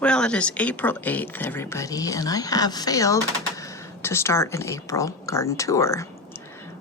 Well, it is April 8th, everybody, and I have failed to start an April garden tour.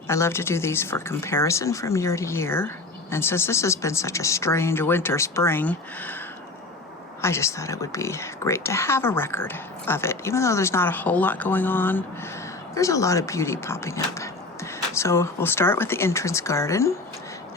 I love to do these for comparison from year to year, and since this has been such a strange winter, spring, I just thought it would be great to have a record of it. Even though there's not a whole lot going on, there's a lot of beauty popping up. So we'll start with the entrance garden,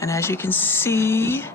and as you can see,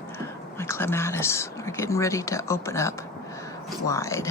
my clematis are getting ready to open up wide.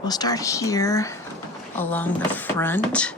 We'll start here along the front,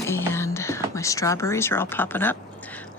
and my strawberries are all popping up.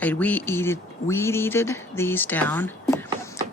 I weed-eated these down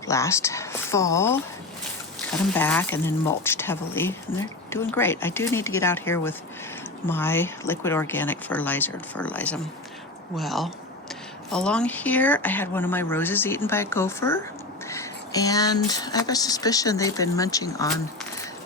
last fall, cut them back, and then mulched heavily, and they're doing great. I do need to get out here with my liquid organic fertilizer and fertilize them well. Along here, I had one of my roses eaten by a gopher, and I have a suspicion they've been munching on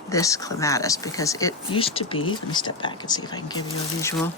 this clematis because it used to be, let me step back and see if I can give you a visual,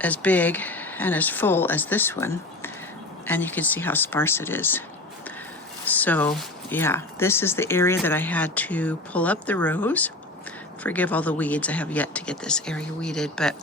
as big and as full as this one, and you can see how sparse it is. So yeah, this is the area that I had to pull up the rows. Forgive all the weeds, I have yet to get this area weeded, but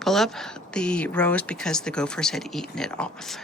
pull up the rows because the gophers had eaten it off.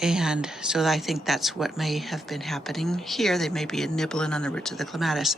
And so I think that's what may have been happening here. They may be nibbling on the roots of the clematis.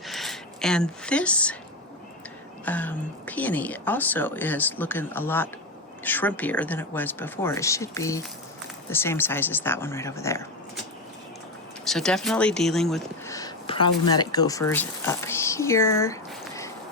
And this peony also is looking a lot shrimpier than it was before. It should be the same size as that one right over there. So definitely dealing with problematic gophers up here.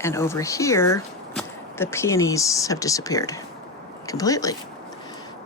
And over here, the peonies have disappeared completely.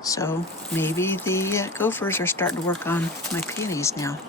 So maybe the gophers are starting to work on my peonies now.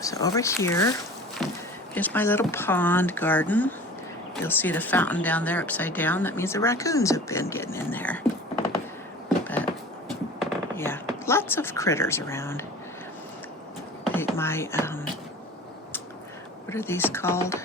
So over here is my little pond garden. You'll see the fountain down there upside down. That means the raccoons have been getting in there. But yeah, lots of critters around. My, what are these called?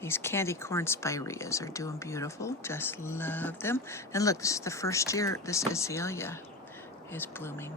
These candy corn spireas are doing beautiful. Just love them. And look, this is the first year this azalea is blooming.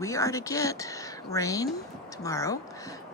We are to get rain tomorrow,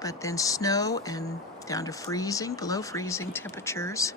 but then snow and down to freezing, below freezing temperatures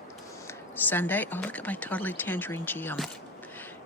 Sunday. Oh, look at my totally tangerine geum.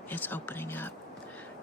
It's opening up.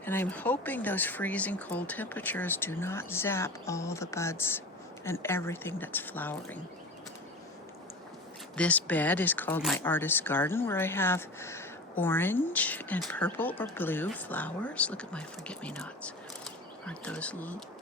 And I'm hoping those freezing cold temperatures do not zap all the buds and everything that's flowering. This bed is called my artist's garden, where I have orange and purple or blue flowers. Look at my forget-me-nots. Aren't those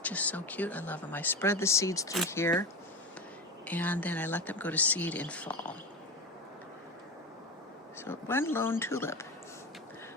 just so cute? I love them. I spread the seeds through here, and then I let them go to seed in fall. So one lone tulip.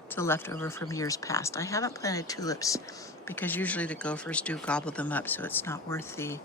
It's a leftover from years past. I haven't planted tulips because usually the gophers do gobble them up, so it's not worth the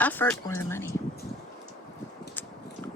effort or the money.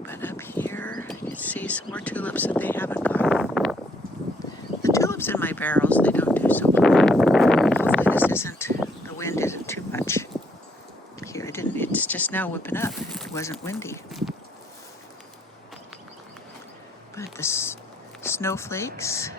But up here, you can see some more tulips that they haven't got. The tulips in my barrels, they don't do so well. Hopefully the wind isn't too much. Here, it's just now whipping up. It wasn't windy. But the snowflakes,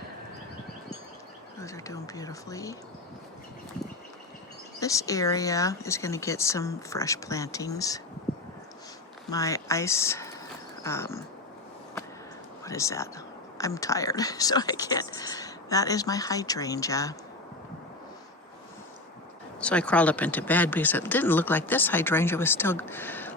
those are doing beautifully. This area is going to get some fresh plantings. My ice, what is that? I'm tired, so I can't. That is my hydrangea. So I crawled up into bed because it didn't look like this hydrangea was still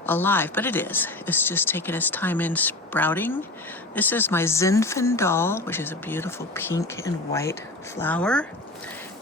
alive, but it is. It's just taking its time in sprouting. This is my Zinfandel, which is a beautiful pink and white flower.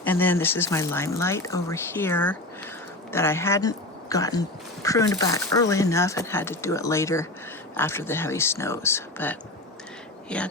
And then this is my limelight over here that I hadn't gotten pruned back early enough and had to do it later after the heavy snows. But yeah,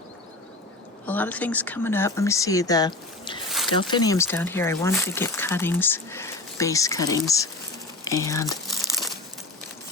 a lot of things coming up. Let me see the delphiniums down here. I wanted to get cuttings, base cuttings, and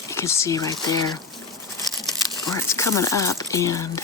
you can see right there where it's coming up and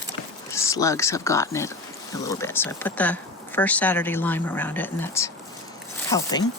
slugs have gotten it a little bit. So I put the first Saturday lime around it, and that's helping.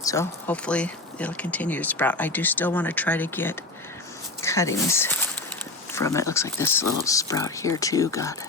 So hopefully it'll continue to sprout. I do still want to try to get cuttings from it. Looks like this little sprout here too got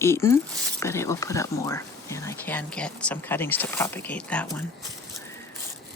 eaten, but it will put up more, and I can get some cuttings to propagate that one.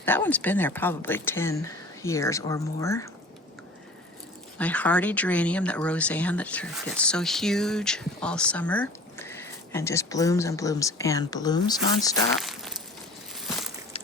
That one's been there probably 10 years or more. My hardy geranium, that Roseanne, that gets so huge all summer and just blooms and blooms and blooms nonstop.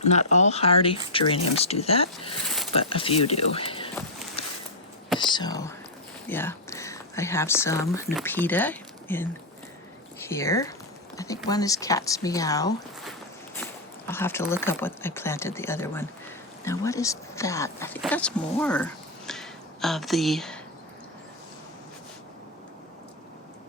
Not all hardy geraniums do that, but a few do. So, yeah, I have some Nepeta in here. I think one is Cat's Meow. I'll have to look up what I planted the other one. Now, what is that? I think that's more of the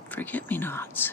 forget-me-nots.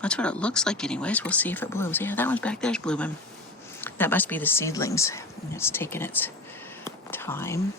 That's what it looks like anyways. We'll see if it blooms. Yeah, that one's back there's blooming. That must be the seedlings. And it's taken its time.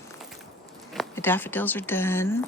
The daffodils are done.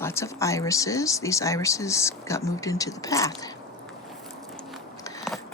Lots of irises. These irises got moved into the path.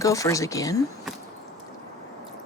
Gophers again.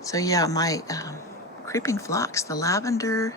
So yeah, my creeping phlox, the lavender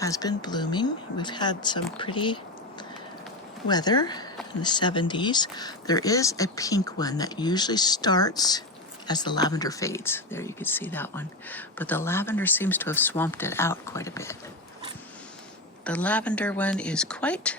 has been blooming. We've had some pretty weather in the 70s. There is a pink one that usually starts as the lavender fades. There you can see that one. But the lavender seems to have swamped it out quite a bit. The lavender one is quite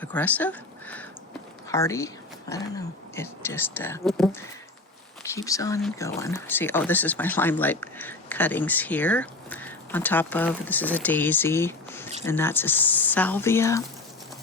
aggressive, hardy. I don't know. It just keeps on going. See, oh, this is my limelight cuttings here. On top of, this is a daisy, and that's a salvia.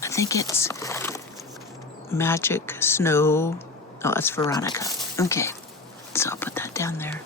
I think it's Magic Snow. Oh, that's Veronica. Okay, so I'll put that down there.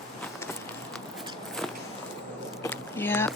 Yep,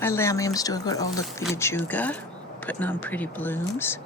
my lamium's doing good. Oh, look, the ajuga, putting on pretty blooms.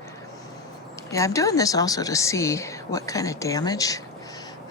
Yeah, I'm doing this also to see what kind of damage,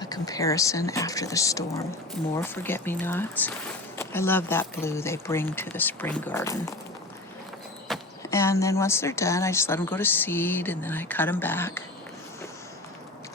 a comparison after the storm. More forget-me-nots. I love that blue they bring to the spring garden. And then once they're done, I just let them go to seed, and then I cut them back.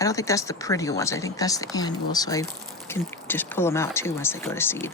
I don't think that's the pretty ones. I think that's the annual, so I can just pull them out too once they go to seed.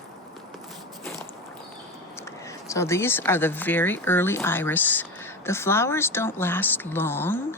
So these are the very early iris. The flowers don't last long,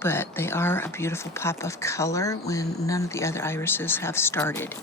but they are a beautiful pop of color when none of the other irises have started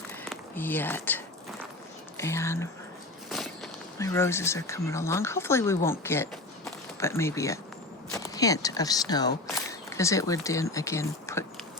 yet. And my roses are coming along. Hopefully we won't get, but maybe a hint of snow, because it would then again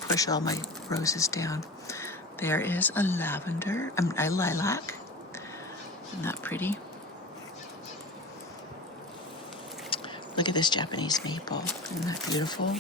push all my roses down. There is a lavender, a lilac. Isn't that pretty? Look at this Japanese maple. Isn't that beautiful?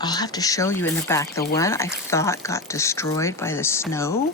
I'll have to show you in the back. The one I thought got destroyed by the snow,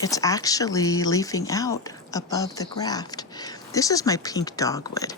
it's actually leafing out above the graft. This is my pink dogwood.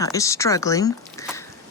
Now it's struggling,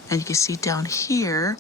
and you can see down here,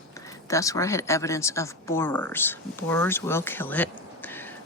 that's where I had evidence of borers. Borers will kill it.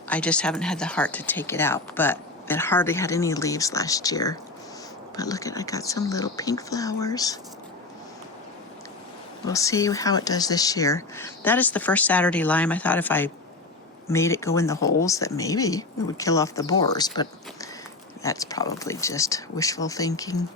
I just haven't had the heart to take it out, but it hardly had any leaves last year. But look at, I got some little pink flowers. We'll see how it does this year. That is the first Saturday lime. I thought if I made it go in the holes that maybe it would kill off the borers, but that's probably just wishful thinking.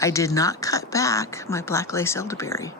I did not cut back my black lace elderberry,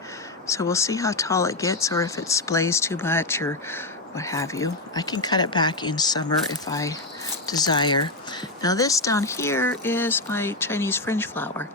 so we'll see how tall it gets, or if it splays too much or what have you. I can cut it back in summer if I desire. Now this down here is my Chinese fringe flower,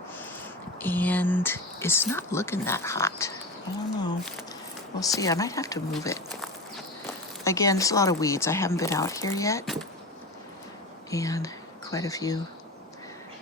and it's not looking that hot. I don't know. We'll see. I might have to move it. Again, it's a lot of weeds. I haven't been out here yet, and quite a few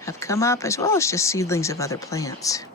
have come up, as well as just seedlings of other plants.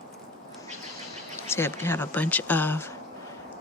See, I have a bunch of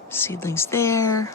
seedlings there,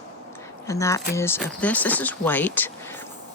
and that is of this. This is white.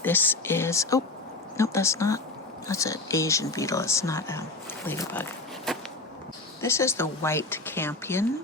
This is, oh, nope, that's not. That's an Asian beetle. It's not a ladybug. This is the white campion.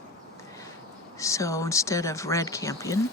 So instead of red campion,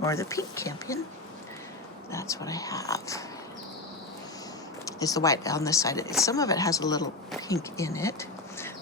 or the pink campion, that's what I have. Is the white on this side. Some of it has a little pink in it.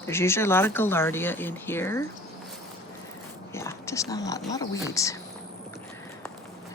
There's usually a lot of gaillardia in here. Yeah, just not a lot of weeds.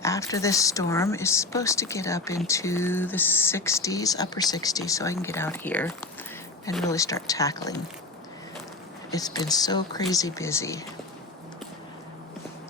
After this storm is supposed to get up into the 60s, upper 60s, so I can get out here and really start tackling. It's been so crazy busy.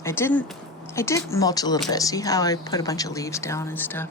I didn't I did mulch a little bit. See how I put a bunch of leaves down and stuff?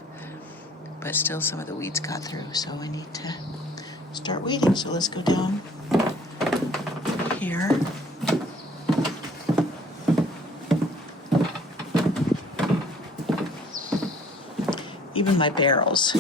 But still some of the weeds got through, so I need to start weeding. So let's go down here. Even my barrels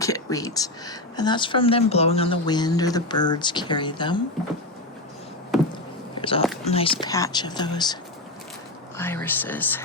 get weeds. And that's from them blowing on the wind or the birds carry them. There's a nice patch of those irises.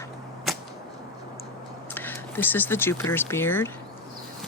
This is the Jupiter's beard,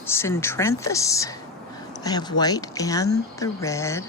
Centranthus. I have white and the red.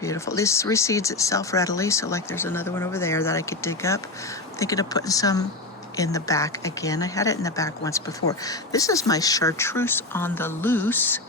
Beautiful. This reseeds itself readily, so like there's another one over there that I could dig up. I'm thinking of putting some in the back again. I had it in the back once before. This is my chartreuse on the loose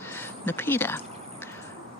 Nepeta,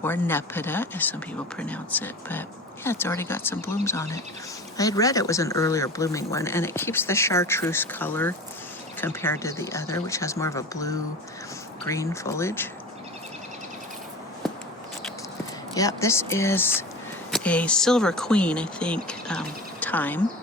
or Nepeta, as some people pronounce it, but yeah, it's already got some blooms on it. I had read it was an earlier blooming one, and it keeps the chartreuse color compared to the other, which has more of a blue-green foliage. Yep, this is a silver queen, I think,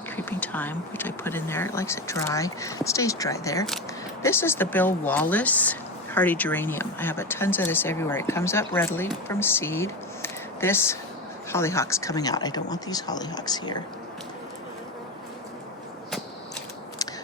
creeping thyme, which I put in there. It likes it dry. It stays dry there. This is the Bill Wallace hardy geranium. I have tons of this everywhere. It comes up readily from seed. This hollyhock's coming out. I don't want these hollyhocks here.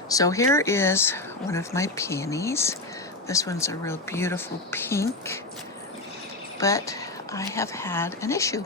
So here is one of my peonies. This one's a real beautiful pink, but I have had an issue.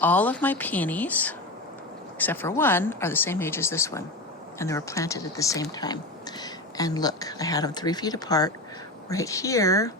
All of my peonies, except for one, are the same age as this one, and they were planted at the same time. And look, I had them 3 feet apart. Right here,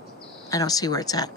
I don't see where it's at.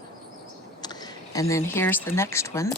And then here's the next one.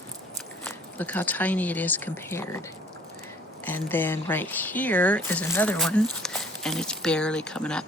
Look how tiny it is compared. And then right here is another one, and it's barely coming up.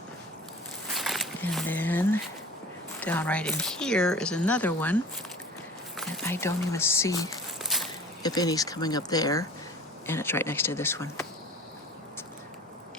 And then down right in here is another one, and I don't even see if any's coming up there, and it's right next to this one.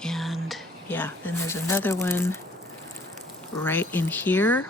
And yeah, then there's another one right in here.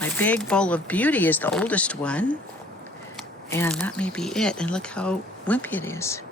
My big bowl of beauty is the oldest one, and that may be it. And look how wimpy it is.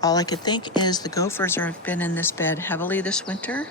All I could think is the gophers have been in this bed heavily this winter.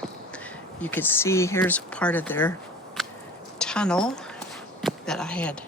You could see here's part of their tunnel that I had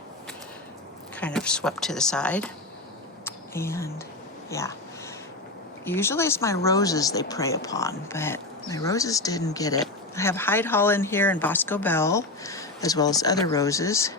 kind of swept to the side. And yeah, usually it's my roses they prey upon, but my roses didn't get it. I have Hyde Hall in here and Bosco Bell, as well as other roses.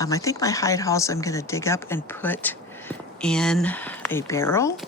I think my Hyde Halls I'm going to dig up and put in a barrel,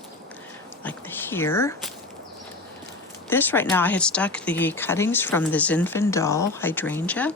like here. This right now, I had stuck the cuttings from the Zinfandel hydrangea,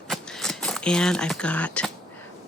and I've got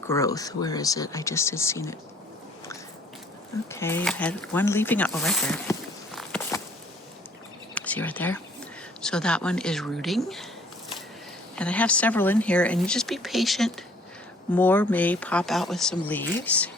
growth. Where is it? I just had seen it. Okay, I had one leafing up. Oh, right there. See right there? So that one is rooting. And I have several in here, and you just be patient. More may pop out with some leaves.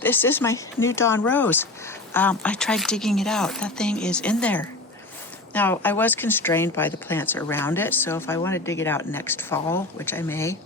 This is my new dawn rose. I tried digging it out. That thing is in there. Now, I was constrained by the plants around it, so if I want to dig it out next fall, which I may,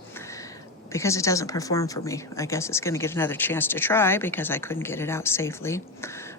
because it doesn't perform for me, I guess it's going to get another chance to try because I couldn't get it out safely.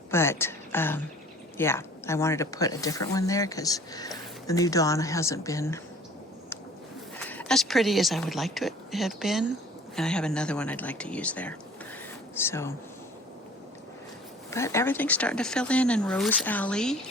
But yeah, I wanted to put a different one there because the new dawn hasn't been as pretty as I would like to have been, and I have another one I'd like to use there. So, but everything's starting to fill in Rose Alley.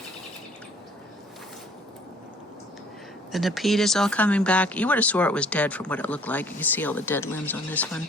The Nepeta is all coming back. You would have swore it was dead from what it looked like. You can see all the dead limbs on this one.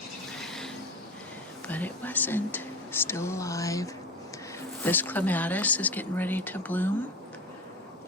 But it wasn't. Still alive. This clematis is getting ready to bloom.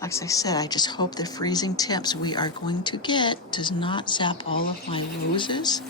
Like I said, I just hope the freezing temps we are going to get does not zap all of my roses.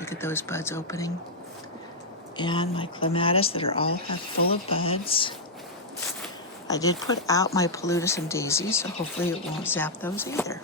Look at those buds opening. And my clematis that are all full of buds. I did put out my Paludas and daisies, so hopefully it won't zap those either.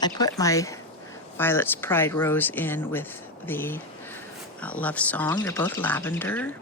I put my Violet's Pride rose in with the Love Song. They're both lavender.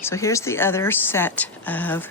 So here's the other set of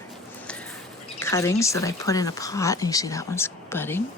cuttings that I put in a pot, and you see that one's budding.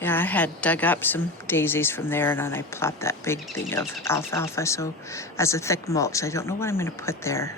Yeah, I had dug up some daisies from there, and then I plopped that big thing of alfalfa so as a thick mulch. I don't know what I'm going to put there.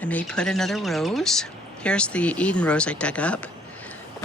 I may put another rose. Here's the Eden rose I dug up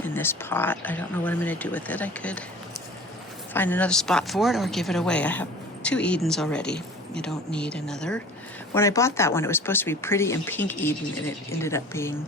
in this pot. I don't know what I'm going to do with it. I could find another spot for it or give it away. I have 2 Edens already. You don't need another. When I bought that one, it was supposed to be pretty and pink Eden, and it ended up being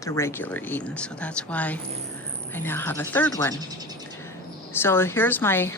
the regular Eden. So that's why I now have a 3rd one. So here's my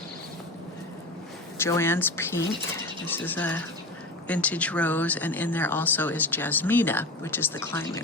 Joann's Pink. This is a vintage rose, and in there also is Jasmina, which is the climber.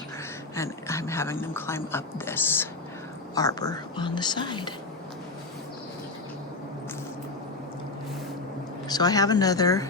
And I'm having them climb up this arbor on the side. So I have another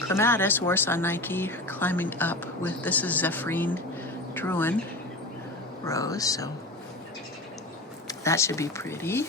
clematis, Warsaw Nike, climbing up with, this is Zephrine Druin rose, so that should be pretty.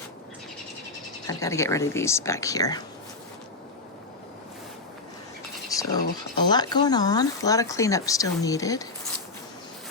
I've got to get rid of these back here. So a lot going on, a lot of cleanup still needed,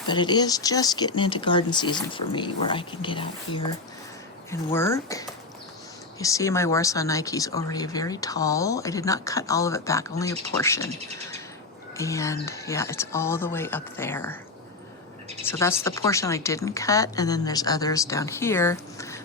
but it is just getting into garden season for me where I can get out here and work. You see my Warsaw Nike's already very tall. I did not cut all of it back, only a portion. And yeah, it's all the way up there. So that's the portion I didn't cut, and then there's others down here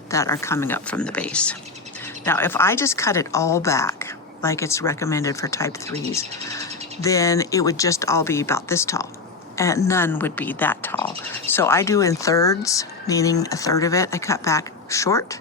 that are coming up from the base. Now, if I just cut it all back, like it's recommended for type 3s, then it would just all be about this tall, and none would be that tall. So I do in thirds, meaning a third of it I cut back short,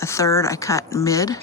a third I cut mid,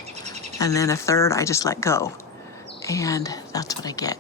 and then a third I just let go. And that's what I get.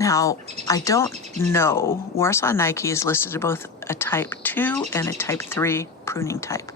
Now, I don't know, Warsaw Nike is listed as both a type 2 and a type 3 pruning type.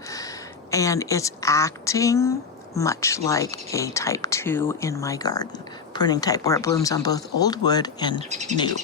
And it's acting much like a type 2 in my garden, pruning type, where it blooms on both old wood and new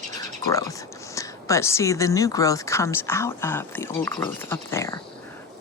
growth. But see, the new growth comes out of the old growth up there.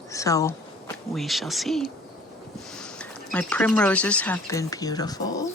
So we shall see. My primroses have been beautiful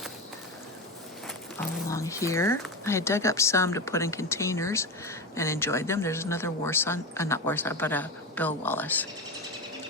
all along here. I had dug up some to put in containers and enjoyed them. There's another not Warsaw, but a Bill Wallace.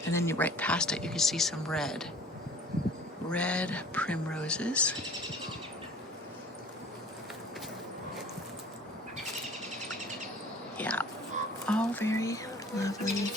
And then right past it, you can see some red primroses. Yeah, all very lovely.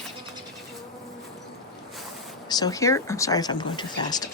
So here, I'm sorry if I'm going too fast.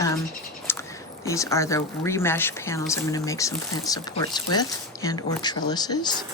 These are the remesh panels I'm going to make some plant supports with and or trellises.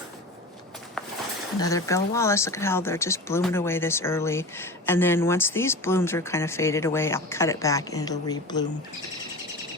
Another Bill Wallace. Look at how they're just blooming away this early. And then once these blooms are kind of faded away, I'll cut it back and it'll re-bloom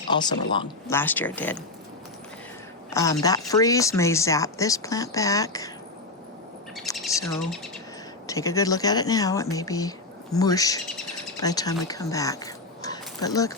all summer long. Last year it did. That freeze may zap this plant back. So take a good look at it now. It may be mush by the time we come back. But look,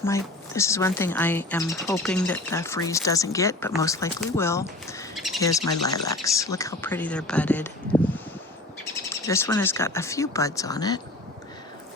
this is one thing I am hoping that the freeze doesn't get, but most likely will, is my lilacs. Look how pretty they're budded. This one has got a few buds on it.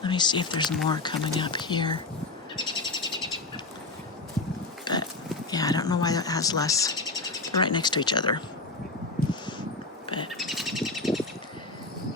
Let me see if there's more coming up here. But yeah, I don't know why that has less. They're right next to each other. But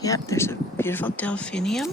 yep, there's a beautiful delphinium.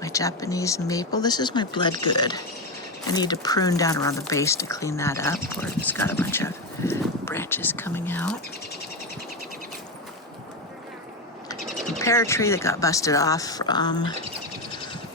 My Japanese maple. This is my blood good. I need to prune down around the base to clean that up, or it's got a bunch of branches coming out. A pear tree that got busted off from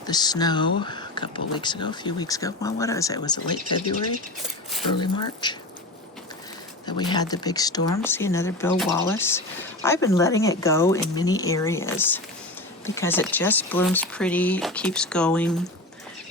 the snow a few weeks ago. Well, what was it? Was it late February, early March that we had the big storm? See, another Bill Wallace. I've been letting it go in many areas because it just blooms pretty, keeps going,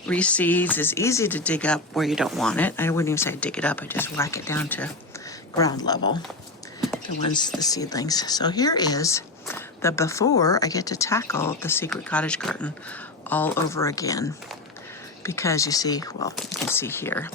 reseeds, is easy to dig up where you don't want it. I wouldn't even say dig it up, I just whack it down to ground level. The seedlings. So here is the before I get to tackle the secret cottage garden all over again. Because you see, well, you can see here,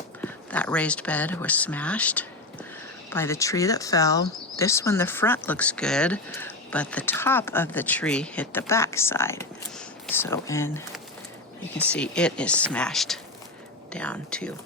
that raised bed was smashed by the tree that fell. This one, the front looks good, but the top of the tree hit the back side. So, and you can see it is smashed down too.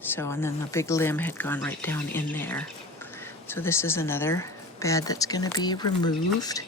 So, and then the big limb had gone right down in there. So this is another bed that's going to be removed.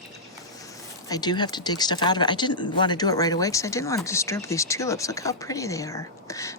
I do have to dig stuff out of it. I didn't want to do it right away because I didn't want to disturb these tulips. Look how pretty they are.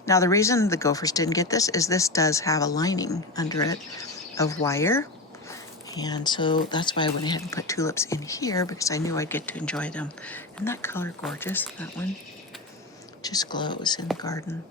Now, the reason the Gophers didn't get this is this does have a lining under it of wire. And so that's why I went ahead and put tulips in here, because I knew I'd get to enjoy them. Isn't that color gorgeous? That one just glows in the garden.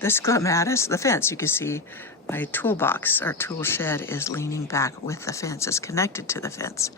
This clematis, the fence, you can see my toolbox, our tool shed, is leaning back with the fence. It's connected to the fence.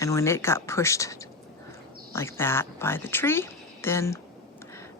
And when it got pushed like that by the tree, then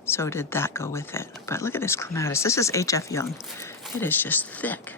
so did that go with it. But look at this clematis. This is HF Young. It is just thick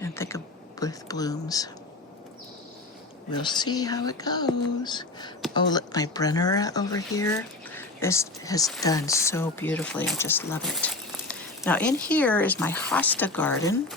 and thick with blooms. We'll see how it goes. Oh, look, my Brenner over here. This has done so beautifully. I just love it. Now in here is my hosta garden.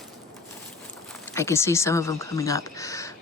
I can see some of them coming up,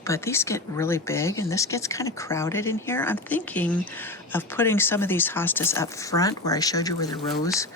but these get really big and this gets kind of crowded in here. I'm thinking of putting some of these hostas up front where I showed you where the rose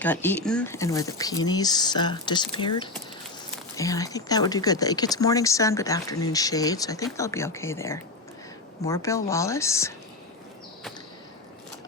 got eaten and where the peonies disappeared. And I think that would do good. It gets morning sun but afternoon shade, so I think they'll be okay there. More Bill Wallace.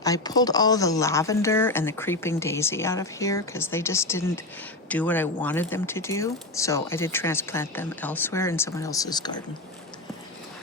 I pulled all the lavender and the creeping daisy out of here because they just didn't do what I wanted them to do. So I did transplant them elsewhere in someone else's garden.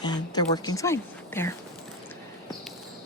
And they're working fine there.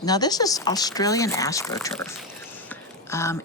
Now this is Australian AstroTurf.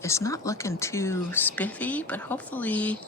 It's not looking too spiffy, but hopefully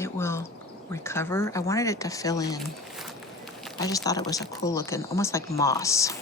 it will recover. I wanted it to fill in. I just thought it was a cool looking, almost like moss.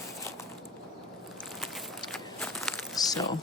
So,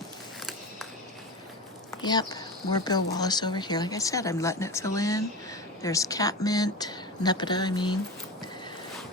yep, more Bill Wallace over here. Like I said, I'm letting it fill in. There's catmint, nepeta,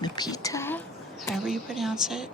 nepeta, however you pronounce it.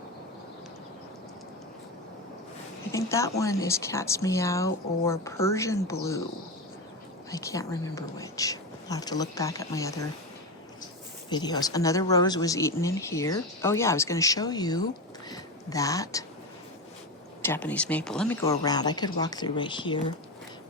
I think that one is cat's meow or Persian blue. I can't remember which. I'll have to look back at my other videos. Another rose was eaten in here. Oh yeah, I was going to show you that Japanese maple. Let me go around. I could walk through right here,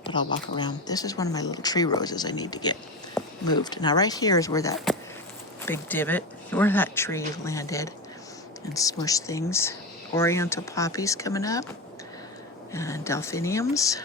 but I'll walk around. This is one of my little tree roses I need to get moved. Now right here is where that big divot, where that tree landed and smushed things. Oriental poppies coming up and delphiniums.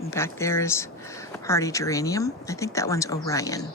And back there is hardy geranium. I think that one's Orion.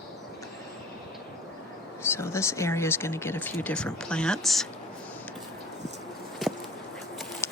So this area is going to get a few different plants.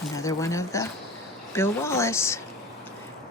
Another one of the Bill Wallace.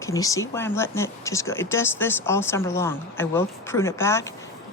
Can you see why I'm letting it just go? It does this all summer long. I will prune it back.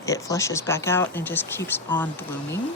It flushes back out and just keeps on blooming.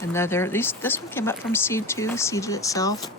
Another, this one came up from seed too, seeded itself.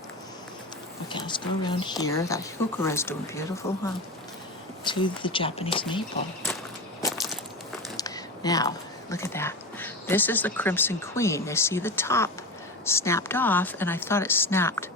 Okay, let's go around here. That heuchera is doing beautiful, huh? To the Japanese maple. Now, look at that. This is the Crimson Queen. You see the top snapped off, and I thought it snapped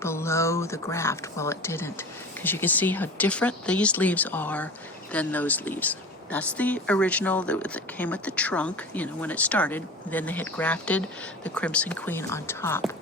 below the graft. Well, it didn't, because you can see how different these leaves are than those leaves. That's the original that came with the trunk, when it started. Then they had grafted the Crimson Queen on top.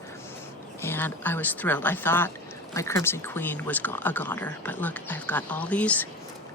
And I was thrilled. I thought my Crimson Queen was a goner. But look, I've got all these,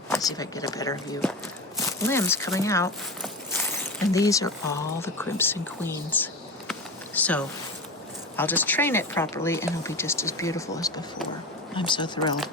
let's see if I can get a better view, limbs coming out. And these are all the Crimson Queens. So I'll just train it properly and it'll be just as beautiful as before. I'm so thrilled.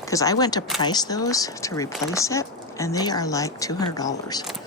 Because I went to price those to replace it, and they are like $200.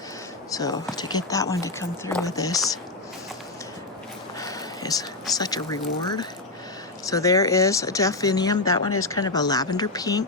So to get that one to come through with this is such a reward. So there is a delphinium. That one is kind of a lavender pink.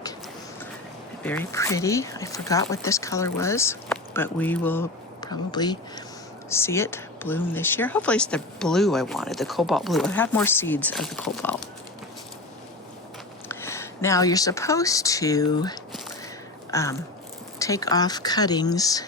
Very pretty. I forgot what this color was, but we will probably see it bloom this year. Hopefully it's the blue I wanted, the cobalt blue. I have more seeds of the cobalt. Now you're supposed to take off cuttings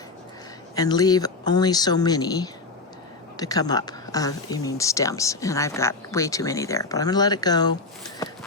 and leave only so many to come up. Stems. And I've got way too many there, but I'm gonna let it go.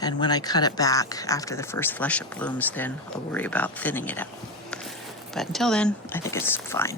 And when I cut it back after the first flush of blooms, then I'll worry about thinning it out. But until then, I think it's fine.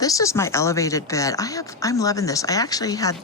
This is my elevated bed. I'm loving this. I actually had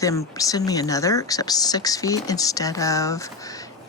them send me another, except 6 feet instead of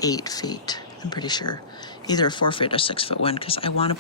8 feet. I'm pretty sure. Either a 4 foot or 6 foot one, because I want it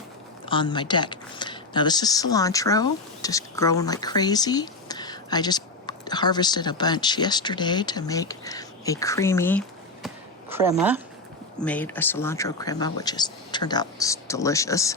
on my deck. Now this is cilantro, just growing like crazy. I just harvested a bunch yesterday to make a creamy crema. Made a cilantro crema, which has turned out delicious.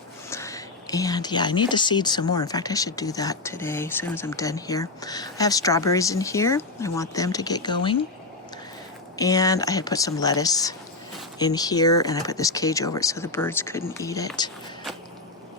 And yeah, I need to seed some more. In fact, I should do that today as soon as I'm done here. I have strawberries in here. I want them to get going. And I had put some lettuce in here, and I put this cage over it so the birds couldn't eat it.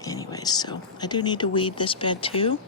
Anyways, so I do need to weed this bed too.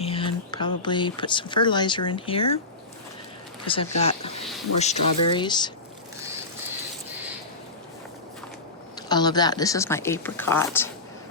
And probably put some fertilizer in here because I've got more strawberries. All of that. This is my apricot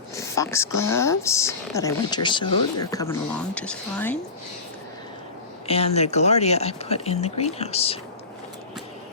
foxgloves that I winter sowed. They're coming along just fine. And the gaillardia I put in the greenhouse.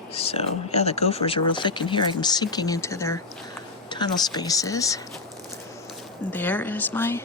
So yeah, the gophers are real thick in here. I'm sinking into their tunnel spaces. There is my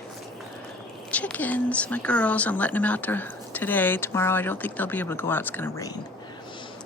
chickens, my girls. I'm letting them out today. Tomorrow I don't think they'll be able to go out. It's going to rain.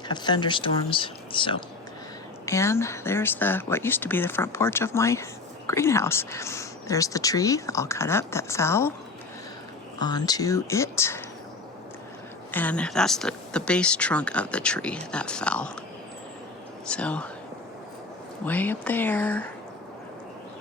Have thunderstorms. So. And there's what used to be the front porch of my greenhouse. There's the tree all cut up that fell onto it. And that's the base trunk of the tree that fell. So way up there.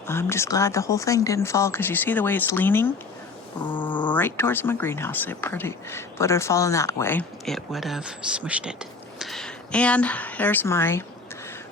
I'm just glad the whole thing didn't fall because you see the way it's leaning right towards my greenhouse. If it would have fallen that way, it would have smushed it. And there's my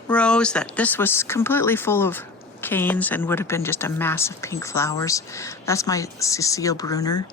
rose this was completely full of canes and would have been just a mass of pink flowers. That's my Cecile Brunner.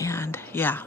And yeah,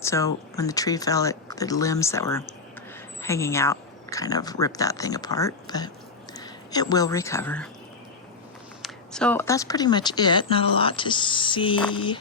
so when the tree fell, the limbs that were hanging out kind of ripped that thing apart, but it will recover. So that's pretty much it. Not a lot to see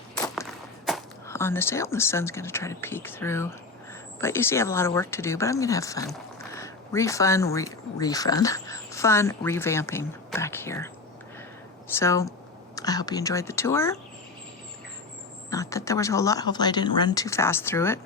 on this. I hope the sun's going to try to peek through. But you see, I have a lot of work to do, but I'm going to have fun. Fun revamping back here. So I hope you enjoyed the tour. Not that there was a whole lot. Hopefully I didn't run too fast through it.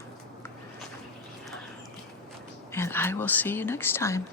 And I will see you next time.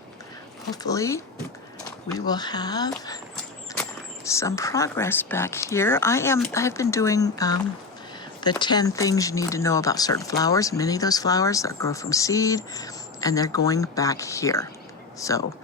Hopefully we will have some progress back here. I've been doing the 10 things you need to know about certain flowers. Many of those flowers that grow from seed, and they're going back here. So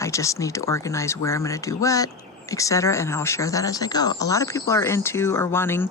I just need to organize where I'm going to do what, etc. And I'll share that as I go. A lot of people are into or wanting,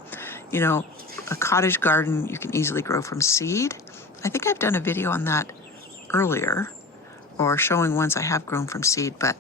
a cottage garden you can easily grow from seed. I think I've done a video on that earlier, or showing ones I have grown from seed, but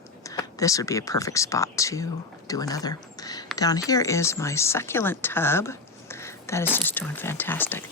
this would be a perfect spot to do another. Down here is my succulent tub. That is just doing fantastic.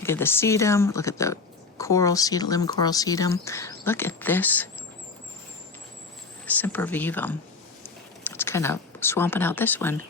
Look at the sedum. Look at the coral sedum, lemon coral sedum. Look at this sempervivum. It's kind of swamping out this one.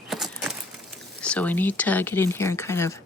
So we need to get in here and kind of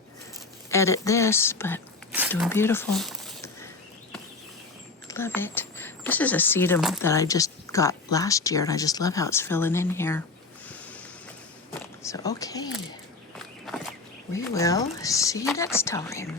edit this, but it's doing beautiful. Love it. This is a sedum that I just got last year, and I just love how it's filling in here. So, okay. We will see you next time.